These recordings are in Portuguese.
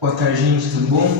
Boa tarde, gente, tudo bom?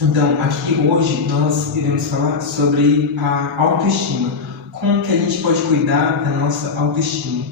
Então, aqui hoje nós iremos falar sobre a autoestima. Como que a gente pode cuidar da nossa autoestima?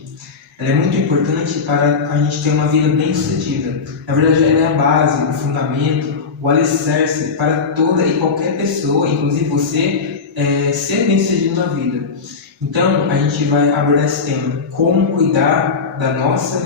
Ela é muito importante para a gente ter uma vida bem-sucedida. Na verdade, ela é a base, o fundamento, o alicerce para toda e qualquer pessoa, inclusive você, ser bem-sucedido na vida. Então, a gente vai abordar esse tema, como cuidar da nossa,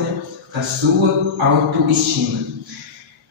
da sua autoestima.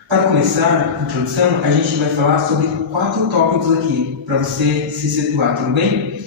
Para começar a introdução, a gente vai falar sobre 4 tópicos aqui, para você se situar, tudo bem?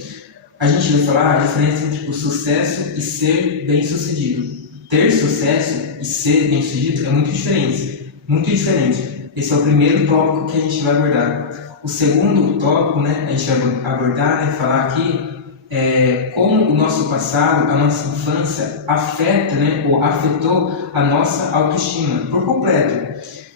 A gente vai falar a diferença entre o sucesso e ser bem-sucedido. Ter sucesso e ser bem-sucedido é muito diferente, muito diferente. Esse é o primeiro tópico que a gente vai abordar. O segundo tópico, a gente vai abordar, falar aqui, como o nosso passado, a nossa infância afeta, ou afetou a nossa autoestima por completo.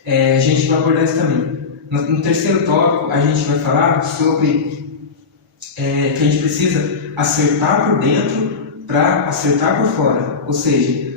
A gente vai abordar isso também. No terceiro tópico, a gente vai falar sobre que a gente precisa acertar por dentro para acertar por fora. Ou seja,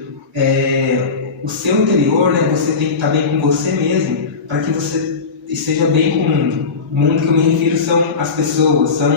o seu interior, você tem que estar bem com você mesmo para que você esteja bem com o mundo. O mundo que eu me refiro são as pessoas, são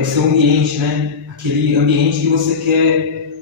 o seu ambiente, aquele ambiente que você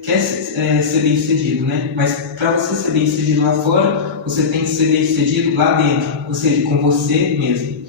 quer ser bem sucedido, mas para você ser bem sucedido lá fora, você tem que ser bem sucedido lá dentro, ou seja, com você mesmo.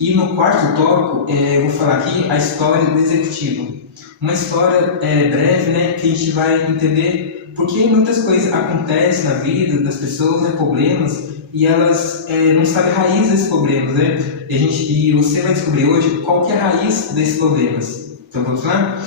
E no quarto tópico, eu vou falar aqui a história do executivo. Uma história breve, que a gente vai entender porque muitas coisas acontecem na vida das pessoas, problemas, e elas não sabem a raiz desses problemas, E você vai descobrir hoje qual que é a raiz desses problemas. Então vamos lá?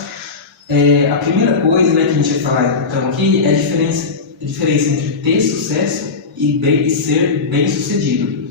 A primeira coisa que a gente vai falar então aqui é a diferença entre ter sucesso e ser bem-sucedido.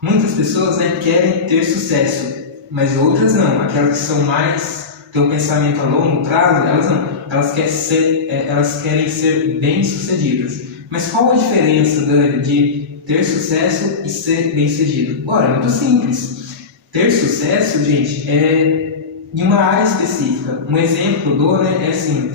Muitas pessoas querem ter sucesso, mas outras não. Aquelas que têm um pensamento a longo prazo, elas não. Elas querem ser bem-sucedidas. Mas qual a diferença, Dani, de ter sucesso e ser bem-sucedido? Ora, é muito simples. Ter sucesso, gente, em uma área específica. Um exemplo que eu dou é assim: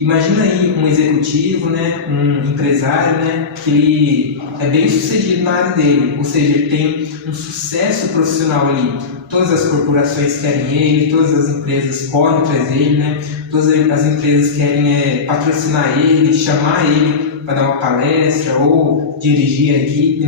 imagina aí um executivo, um empresário, que ele é bem sucedido na área dele, ou seja, ele tem um sucesso profissional ali. Todas as corporações querem ele, todas as empresas correm atrás dele, todas as empresas querem patrocinar ele, chamar ele para dar uma palestra ou dirigir a equipe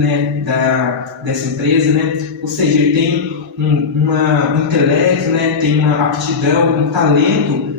dessa empresa, ou seja, ele tem um intelecto, tem uma aptidão, um talento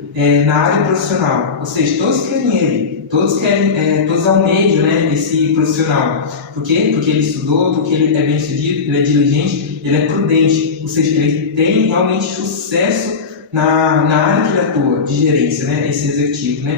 na área profissional, ou seja, todos querem ele, todos almejam esse profissional. Por quê? Porque ele estudou, porque ele é bem sucedido, ele é diligente, ele é prudente, ou seja, ele tem realmente sucesso na área que ele atua, de gerência, esse executivo,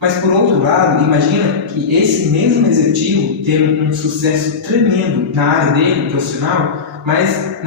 Mas por outro lado, imagina que esse mesmo executivo tem um sucesso tremendo na área dele, profissional, mas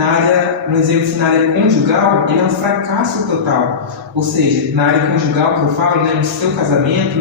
no exemplo, na área conjugal, ele é um fracasso total. Ou seja, na área conjugal que eu falo, no seu casamento,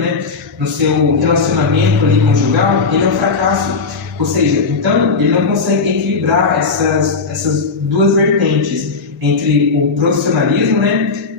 no seu relacionamento ali conjugal, ele é um fracasso. Ou seja, então ele não consegue equilibrar essas duas vertentes entre o profissionalismo,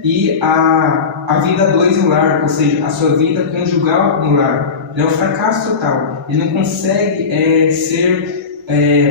e a vida a dois no lar, ou seja, a sua vida conjugal no lar. Ele é um fracasso total. Ele não consegue ser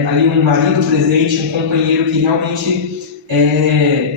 ali um marido presente, um companheiro que realmente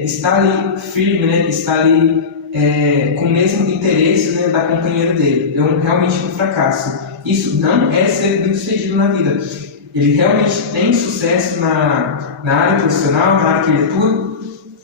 está ali firme, está ali com o mesmo interesse da companheira dele. É realmente um fracasso. Isso não é ser bem-sucedido na vida. Ele realmente tem sucesso na área profissional, na área que ele atua,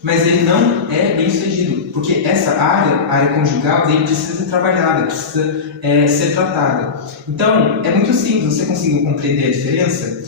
mas ele não é bem-sucedido, porque essa área, a área conjugal, dele precisa ser trabalhada, precisa ser tratada. Então, é muito simples. Você conseguiu compreender a diferença?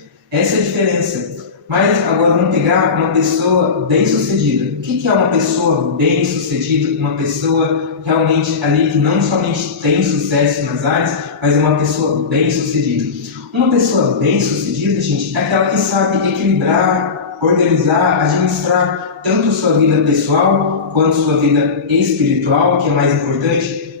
Essa é a diferença. Mas agora vamos pegar uma pessoa bem-sucedida. O que é uma pessoa bem-sucedida? Uma pessoa realmente ali que não somente tem sucesso nas áreas, mas é uma pessoa bem-sucedida. Uma pessoa bem-sucedida, gente, é aquela que sabe equilibrar, organizar, administrar tanto sua vida pessoal quanto sua vida espiritual, que é mais importante,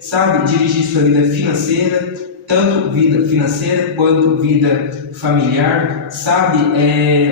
sabe dirigir sua vida financeira, tanto vida financeira quanto vida familiar, sabe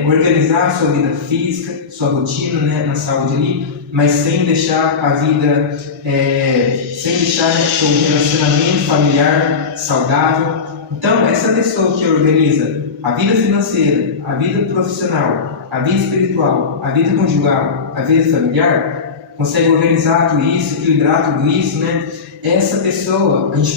organizar sua vida física, sua rotina, na saúde ali, mas sem deixar a vida, sem deixar um relacionamento familiar saudável. Então, essa pessoa que organiza a vida financeira, a vida profissional, a vida espiritual, a vida conjugal, a vida familiar, consegue organizar tudo isso, equilibrar tudo isso, né? Essa pessoa, a gente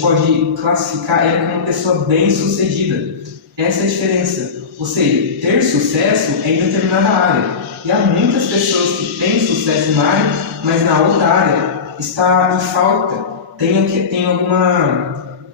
pode classificar ela como uma pessoa bem-sucedida. Essa é a diferença. Ou seja, ter sucesso é em determinada área. E há muitas pessoas que têm sucesso em uma área, mas na outra área está em falta. Tem alguma,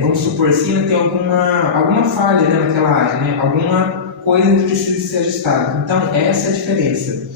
vamos supor assim, né, tem alguma falha, né, naquela área, né, alguma coisa que precisa ser ajustada. Então, essa é a diferença.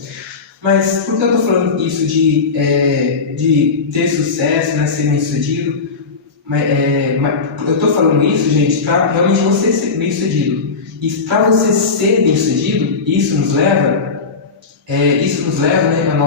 Mas por que eu estou falando isso de ter sucesso, né, ser bem-sucedido? Eu estou falando isso, gente, para realmente você ser bem-sucedido. E para você ser bem-sucedido, isso nos leva, né, ao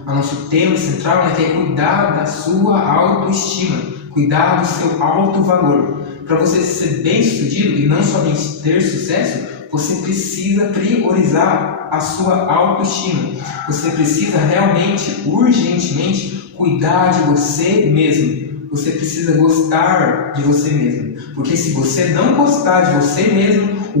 nosso tema central, né, que é cuidar da sua autoestima, cuidar do seu alto valor. Para você ser bem-sucedido e não somente ter sucesso, você precisa priorizar a sua autoestima. Você precisa realmente, urgentemente, cuidar de você mesmo. Você precisa gostar de você mesmo. Porque se você não gostar de você mesmo, o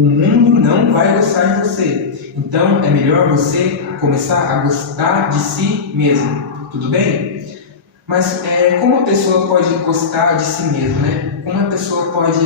mundo não vai gostar de você. Então é melhor você começar a gostar de si mesmo. Tudo bem? Mas como a pessoa pode gostar de si mesma, né? Como a pessoa pode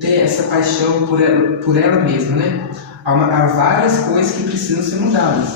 ter essa paixão por ela mesma, né? Há várias coisas que precisam ser mudadas.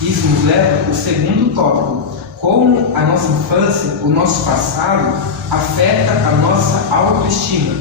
Isso nos leva ao segundo tópico. Como a nossa infância, o nosso passado, afeta a nossa autoestima.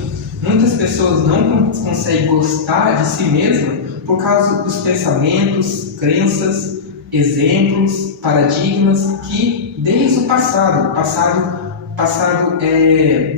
Muitas pessoas não conseguem gostar de si mesmas por causa dos pensamentos, crenças, exemplos, paradigmas que desde o passado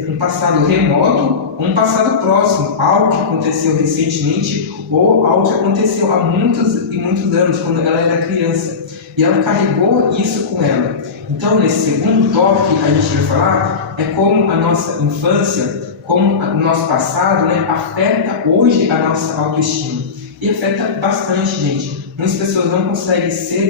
um passado remoto, um passado próximo, algo que aconteceu recentemente ou algo que aconteceu há muitos e muitos anos, quando ela era criança. E ela carregou isso com ela. Então, nesse segundo tópico que a gente vai falar, é como a nossa infância, como o nosso passado, né, afeta hoje a nossa autoestima. E afeta bastante, gente. Muitas pessoas não conseguem ser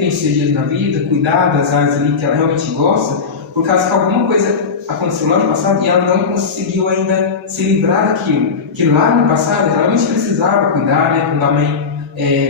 bem-sucedidas na vida, cuidar das áreas ali que ela realmente gosta, por causa que alguma coisa aconteceu lá no passado e ela não conseguiu ainda se livrar daquilo. Que lá no passado ela realmente precisava cuidar, né, quando a mãe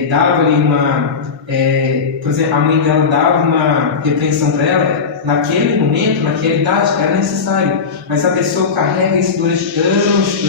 dava ali por exemplo, a mãe dela dava uma repreensão para ela, naquele momento, naquela idade, era necessário. Mas a pessoa carrega isso durante anos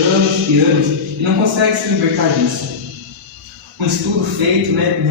e anos e não consegue se libertar disso. Um estudo feito, né,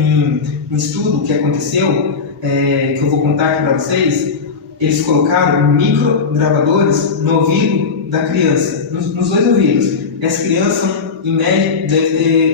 um estudo que aconteceu, que eu vou contar aqui para vocês, eles colocaram microgravadores no ouvido da criança, nos dois ouvidos. Essa criança, em média,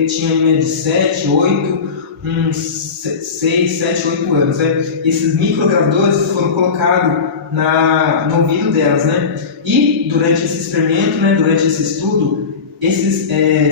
tinha em média 7, 8, uns 6, 7, 8 anos. Né? Esses microgravadores foram colocados no ouvido delas. Né? E durante esse experimento, né, durante esse estudo, esses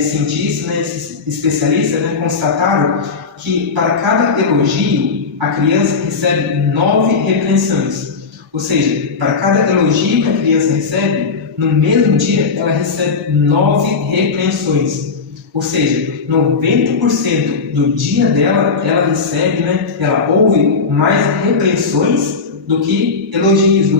cientistas, né, esses especialistas, né, constataram que para cada elogio, a criança recebe 9 repreensões. Ou seja, para cada elogio que a criança recebe, no mesmo dia ela recebe 9 repreensões. Ou seja, 90% do dia dela, ela recebe, né, ela ouve mais repreensões do que elogios, do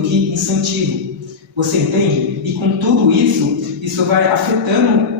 que incentivo. Você entende? E com tudo isso vai afetando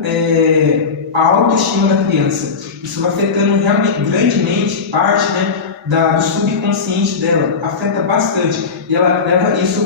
a autoestima da criança. Isso vai afetando realmente, grandemente, parte, né, do subconsciente dela. Afeta bastante. E ela leva isso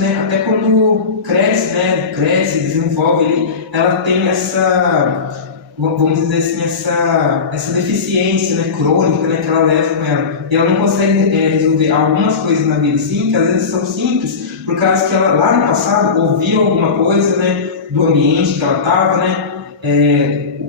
né, até quando cresce, desenvolve, ela tem essa, vamos dizer assim, essa deficiência, né, crônica, né, que ela leva com ela. E ela não consegue resolver algumas coisas na vida, sim, que às vezes são simples, por causa que ela lá no passado ouviu alguma coisa, né, do ambiente que ela estava, né,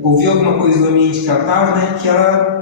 ouviu alguma coisa do ambiente que ela estava, né, que ela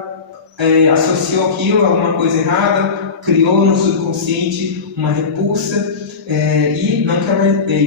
associou aquilo a alguma coisa errada, criou no subconsciente uma repulsa e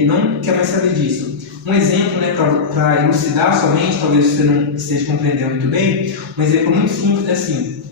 não quer mais saber disso. Um exemplo, né, para elucidar sua mente, talvez você não esteja compreendendo muito bem, um exemplo muito simples é assim: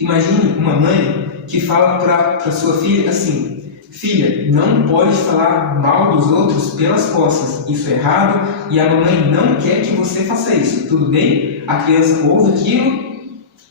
imagine uma mãe que fala para sua filha assim: filha, não pode falar mal dos outros pelas costas, isso é errado e a mamãe não quer que você faça isso, tudo bem? A criança ouve aquilo,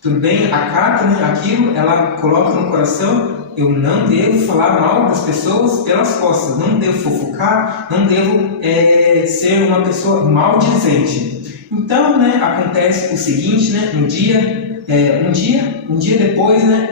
tudo bem, acata, né, aquilo, ela coloca no coração eu não devo falar mal das pessoas pelas costas, não devo fofocar, não devo ser uma pessoa maldizente. Então, né, acontece o seguinte, né, um dia depois, né,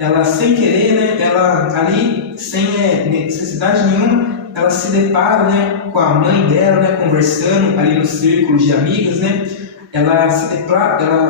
ela sem querer, né, ela ali, sem necessidade nenhuma, ela se depara, né, com a mãe dela, né, conversando ali no círculo de amigas, né, ela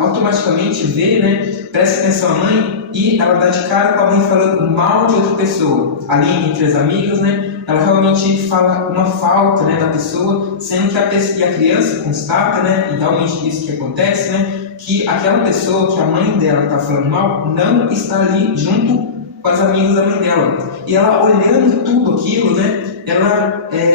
automaticamente vê, né, presta atenção à mãe e ela dá de cara com a mãe falando mal de outra pessoa. Ali entre as amigas, né, ela realmente fala uma falta, né, da pessoa, sendo que a criança constata, né, e realmente isso que acontece, né, que aquela pessoa que a mãe dela está falando mal não está ali junto com as amigas da mãe dela. E ela olhando tudo aquilo, né, ela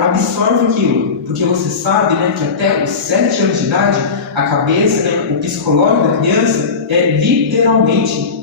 absorve aquilo, porque você sabe, né, que até os 7 anos de idade, a cabeça, né, o psicológico da criança é literalmente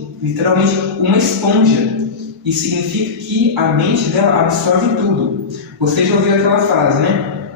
uma esponja. E significa que a mente dela absorve tudo. Você já ouviu aquela frase, né?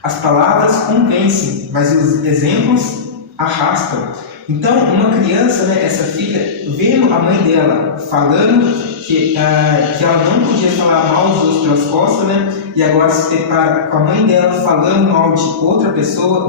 As palavras convencem, mas os exemplos arrastam. Então, uma criança, né, essa filha, vendo a mãe dela falando que ela não podia falar mal dos outros pelas costas, né, e agora se depara com a mãe dela falando mal de outra pessoa,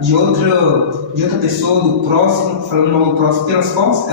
de outra pessoa, do próximo, falando mal do próximo pelas costas,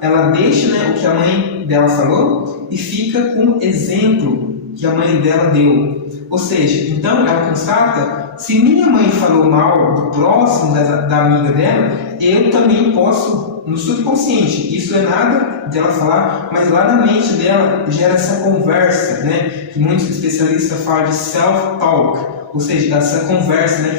ela deixa, né, o que a mãe dela falou e fica com o exemplo que a mãe dela deu. Ou seja, então ela constata, se minha mãe falou mal do próximo, da amiga dela, eu também posso, no subconsciente, isso é nada dela falar, mas lá na mente dela gera essa conversa, né, que muitos especialistas falam de self-talk, ou seja, essa conversa, né,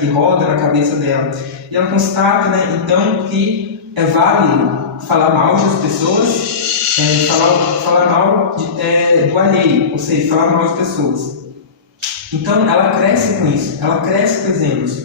que roda na cabeça dela. E ela constata, né, então, que é válido falar mal das pessoas, falar mal do alheio, ou seja, falar mal das pessoas. Então, ela cresce com isso, ela cresce com exemplos.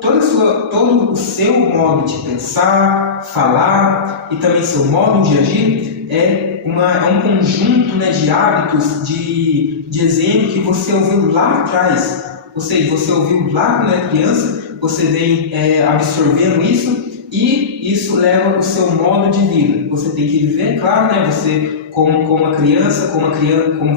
Todo o seu modo de pensar, falar e também seu modo de agir é um conjunto, né, de hábitos, de exemplo que você ouviu lá atrás. Ou seja, você ouviu lá quando era criança, você vem absorvendo isso e isso leva o seu modo de vida. Você tem que viver, claro, né? Você como uma criança, como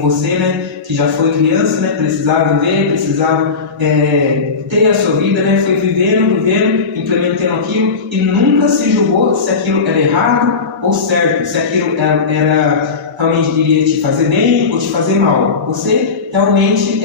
você, né? Que já foi criança, né? Precisava viver, precisava ter a sua vida, né? Foi vivendo, implementando aquilo e nunca se julgou se aquilo era errado ou certo, se aquilo era realmente iria te fazer bem ou te fazer mal. Você realmente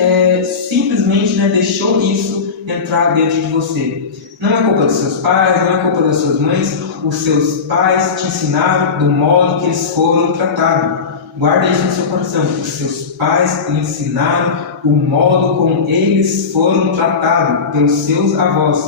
simplesmente, né, deixou isso entrar dentro de você. Não é culpa dos seus pais, não é culpa das suas mães. Os seus pais te ensinaram do modo que eles foram tratados. Guarda isso no seu coração. Os seus pais lhe ensinaram o modo como eles foram tratados pelos seus avós.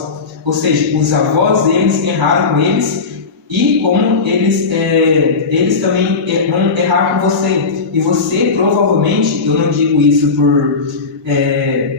Ou seja, os avós deles erraram com eles e como eles também vão errar com você. E você provavelmente, eu não digo isso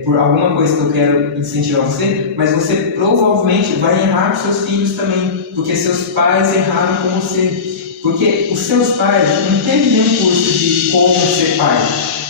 por alguma coisa que eu quero incentivar você, mas você provavelmente vai errar com seus filhos também, porque seus pais erraram com você. Porque os seus pais não teve nenhum curso de como ser pai.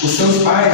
Os seus pais,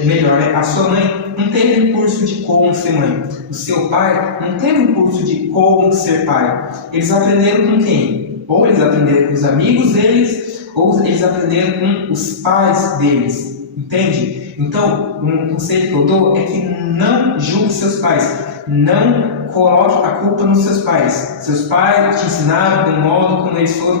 a sua mãe não teve um curso de como ser mãe. O seu pai não teve um curso de como ser pai. Eles aprenderam com quem? Ou eles aprenderam com os amigos deles, ou eles aprenderam com os pais deles. Entende? Então, um conselho que eu dou é que não julgue seus pais. Não coloque a culpa nos seus pais. Seus pais te ensinaram do modo como eles foram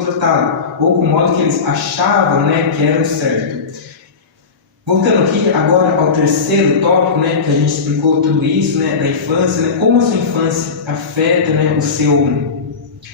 tratados, ou com o modo que eles achavam, né, que era o certo. Voltando aqui agora ao terceiro tópico, né, que a gente explicou tudo isso, né, da infância, né, como a sua infância afeta, né,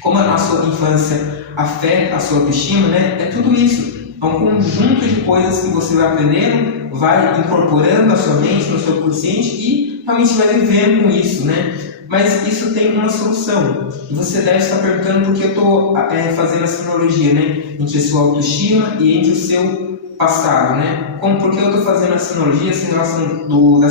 como a sua infância afeta a sua autoestima, né, é tudo isso. É um conjunto de coisas que você vai aprendendo, vai incorporando na sua mente, no seu consciente e realmente vai vivendo com isso, né? Mas isso tem uma solução. E você deve estar perguntando por que eu estou fazendo essa analogia, né? Entre a sua autoestima e entre o seu passado, né? Por que eu estou fazendo essa analogia, essa relação da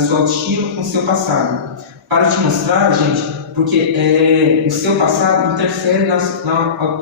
sua autoestima com o seu passado? Para te mostrar, gente, porque o seu passado interfere na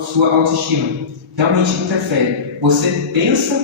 sua autoestima. Realmente interfere. Você pensa,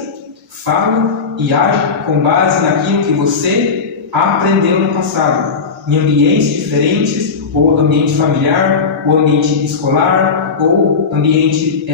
fala e age com base naquilo que você aprendeu no passado. em ambientes diferentes, ou ambiente familiar, ou ambiente escolar, ou ambiente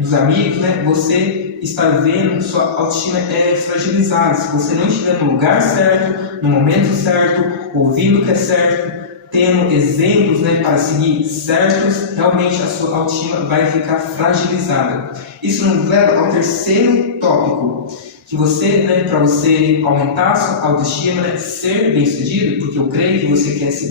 dos amigos, né? Você está vendo sua autoestima fragilizada. Se você não estiver no lugar certo, no momento certo, ouvindo o que é certo, tendo exemplos, né, para seguir certos, realmente a sua autoestima vai ficar fragilizada. Isso nos leva ao terceiro tópico, que você, né, para você aumentar a sua autoestima, né, ser bem-sucedido, porque eu creio que você quer ser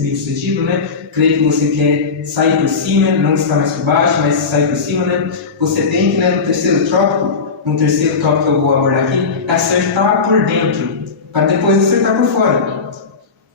bem-sucedido, né, creio que você quer sair por cima, não estar mais por baixo, mas sair por cima, né, você tem que, né, no terceiro tópico que eu vou abordar aqui, é acertar por dentro, para depois acertar por fora.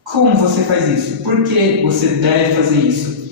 Como você faz isso? Por que você deve fazer isso?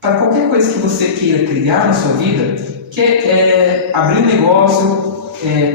Para qualquer coisa que você queira criar na sua vida, quer abrir um negócio,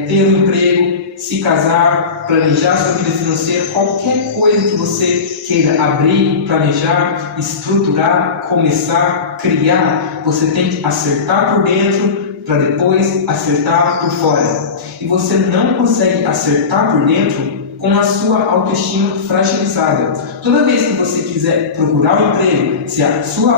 ter um emprego, se casar, planejar sua vida financeira, qualquer coisa que você queira abrir, planejar, estruturar, começar, criar, você tem que acertar por dentro para depois acertar por fora. E você não consegue acertar por dentro com a sua autoestima fragilizada. Toda vez que você quiser procurar um emprego, se a sua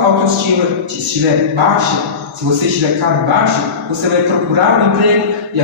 autoestima estiver baixa, se você estiver cabisbaixo, você vai procurar um emprego e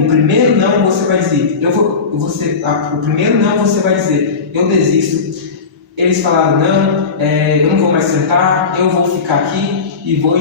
o primeiro não você vai dizer, o primeiro não você vai dizer, eu desisto. Eles falaram não, eu não vou mais sentar, eu vou ficar aqui e vou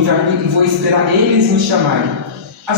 esperar eles me chamarem. A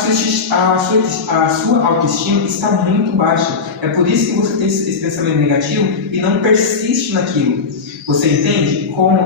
sua autoestima está muito baixa. É por isso que você tem esse pensamento negativo e não persiste naquilo. Você entende como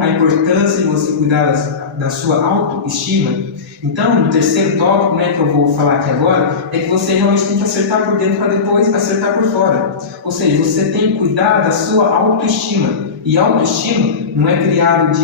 a importância de você cuidar da sua autoestima? Então, o terceiro tópico, né, que eu vou falar aqui agora, é que você realmente tem que acertar por dentro para depois acertar por fora. Ou seja, você tem que cuidar da sua autoestima. E autoestima não é criado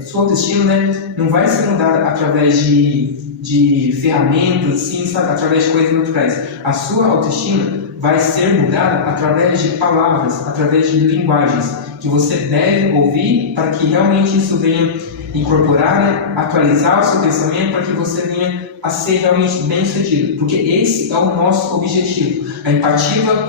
sua autoestima, né, não vai ser mudada através de ferramentas, assim, sabe? Através de coisas naturais. A sua autoestima vai ser mudada através de palavras, através de linguagens que você deve ouvir para que realmente isso venha incorporar, né, atualizar o seu pensamento para que você venha a ser realmente bem-sucedido. Porque esse é o nosso objetivo. A Empativa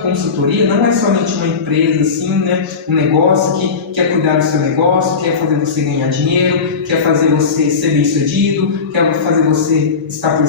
Consultoria não é somente uma empresa, assim, né, um negócio que quer cuidar do seu negócio, quer fazer você ganhar dinheiro, quer fazer você ser bem-sucedido, quer fazer você estar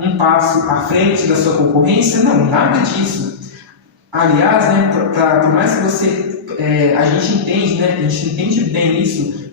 um passo à frente da sua concorrência. Não, nada disso. Aliás, né, por mais que você a gente entende bem isso,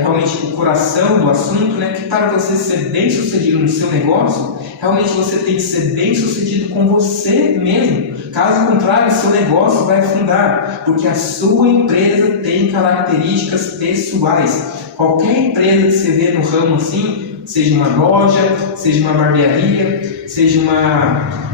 realmente o coração do assunto, né, que para você ser bem sucedido no seu negócio, realmente você tem que ser bem sucedido com você mesmo. Caso contrário, o seu negócio vai afundar, porque a sua empresa tem características pessoais. Qualquer empresa que você vê no ramo assim, seja uma loja, seja uma barbearia, seja uma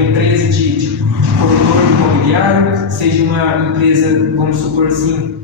empresa de corretor imobiliário, seja uma empresa, vamos supor assim,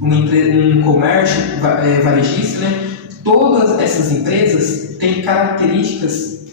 um comércio varejista, né? Todas essas empresas têm características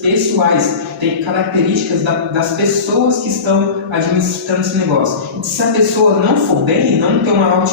pessoais, têm características das pessoas que estão administrando esse negócio. E se a pessoa não for bem, não ter uma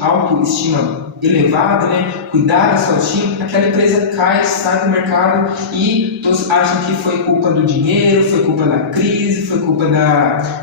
autoestima elevada, né, cuidar da sua autoestima, aquela empresa cai, sai do mercado e todos acham que foi culpa do dinheiro, foi culpa da crise, foi culpa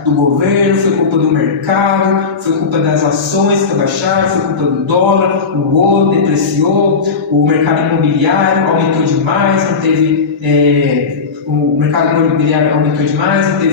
do governo, foi culpa do mercado, foi culpa das ações que abaixaram, foi culpa do dólar, o ouro depreciou, o mercado imobiliário aumentou demais, não teve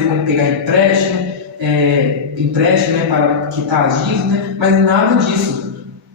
como pegar empréstimo, né, para quitar as dívidas, né, mas nada disso.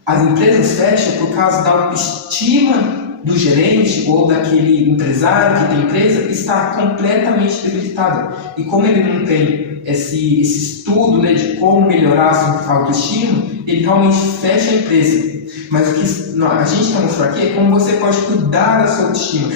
As empresas fecham por causa da autoestima do gerente ou daquele empresário que tem empresa está completamente debilitada. E como ele não tem esse estudo, né, de como melhorar a sua autoestima, ele realmente fecha a empresa. Mas o que a gente quer mostrar aqui é como você pode cuidar da sua autoestima.